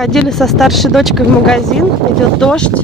Ходили со старшей дочкой в магазин. Идет дождь,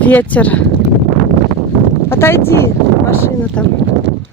ветер. Отойди, машина там.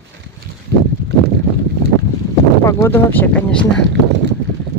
Погода вообще, конечно.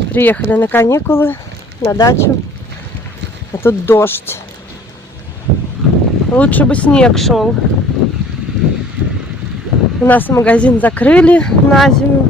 Приехали на каникулы, на дачу. А тут дождь. Лучше бы снег шел. У нас магазин закрыли на зиму.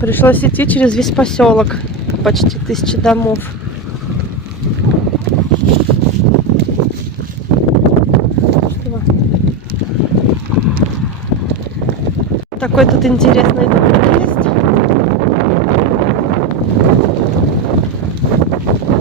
Пришлось идти через весь поселок. Почти 1000 домов. Такой тут интересный дом есть.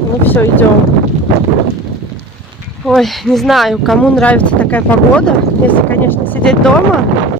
Ну все, идем. Ой, не знаю, кому нравится такая погода. Если, конечно, сидеть дома,